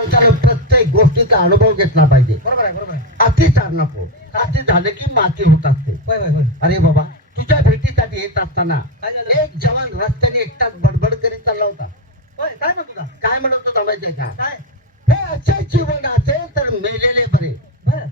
माणसाला प्रत्येक गोष्टीचा अनुभव घेतला पाहिजे. बरोबर आहे, बरोबर आहे. अति चार नको. अति झालं की माती होत असते. होय होय होय. अरे बाबा, तुझ्या भेटीसाठी येत असताना काय झालं? एक जवान रस्त्याने एकटाच बडबड करीत चालला होता. होय, काय म्हणतो का? काय म्हणत होता माहितीये का? काय? हे असे जीवन असेल तर मेलेले बरे. बरं.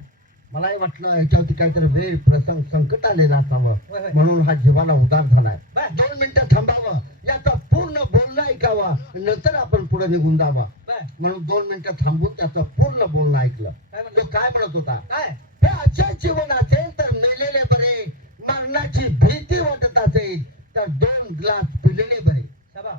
मलाही वाटलं याच्यावरती काहीतरी वेळ प्रसंग संकट आलेलं असावं, होय, होय. म्हणून हा जीवाला उदार झालाय. बर. 2 मिनिटं थांबावं, याचा पूर्ण बोलणं ऐकावा, नंतर आपण पुढे निघून जावा. बर. म्हणून 2 मिनिटं थांबून त्याचं पूर्ण बोलणं ऐकलं. काय तो म्हणतो? काय म्हणत होता? काय? हे असे जीवन असेल तर मेलेले बरे. मरणाची भीती वाटत असेल तर 2 ग्लास पिलेले बरे. सभा.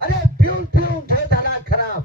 अरे पिऊन पिऊन धो झाला खराब,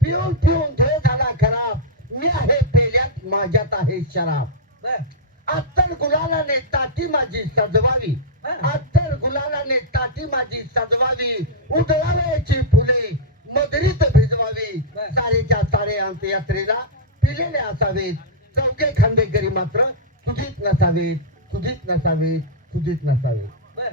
पिऊन पिऊन धो झाला खराब. मी आहे पेल्यात, माझ्यात आहे शराब. बर. अत्तर गुलालाने ताटी माझी सजवावी, बर. अत्तर गुलालाने ताटी माझी सजवावी. उधळावयाची फुले मधुरीत भिजवावी. बर. सारेच्या सारे अंत्ययात्रेला पिलेले असावेत. चौघे खांदेकरी मात्र तुझीत नसावेत, तुझीत नसावेत, तुझीत नसावेत. बर,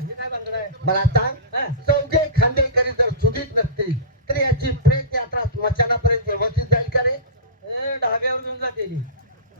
हे काय भानगड आहे? मला सांग, हा. चौघे खांदेकरी जर सुधीत नसतील तर याची प्रेत यात्रा स्मशानापर्यंत व्यवस्थित जाईल का रे? ढाब्यावर घेऊन जाते ती.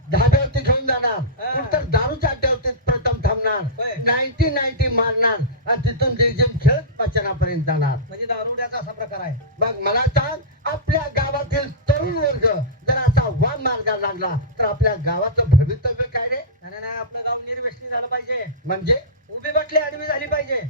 धाब्यावरती घेऊन जाणार, हा. कुठतर दारूच्या अड्ड्यावरती प्रथम थांबणार, होय. 90 मारणार आणि तिथून लेझिम खेळत स्मशानापर्यंत जाणार. म्हणजे दारुड्याचा असा प्रकार आहे. मग मला सांग, आपल्या गावातील तरुण वर्ग जर असा वाम मार्गाला लागला तर आपल्या गावाचं भवितव्य काय रे? नाही नाही, आपलं गाव निर्व्यसनी झालं पाहिजे. म्हणजे उभी बाटली आडवी झाली पाहिजे.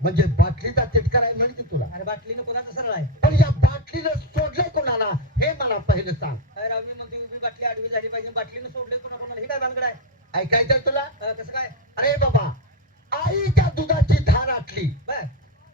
म्हणजे बाटलीचा चिटकार आहे म्हणजे तुला. अरे बाटलीनं कोणाचं सरळ आहे? पण या बाटलीनं सोडलंय कोणाला हे मला पहिलं सांग. काय राव, मी म्हणते उभी बाटली आडवी झाली पाहिजे, बाटलीनं सोडले कोणाला? हे काय भानगड आहे? ऐकायचं तुला? कसं काय? अरे बाबा, आईच्या दुधाची धार आटली, बर.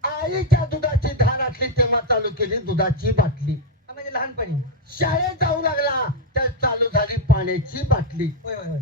आईच्या दुधाची धार आटली तेव्हा चालू केली दुधाची बाटली. म्हणजे लहानपणी. शाळेत जाऊ लागला तर चालू झाली पाण्याची बाटली. होय होय होय.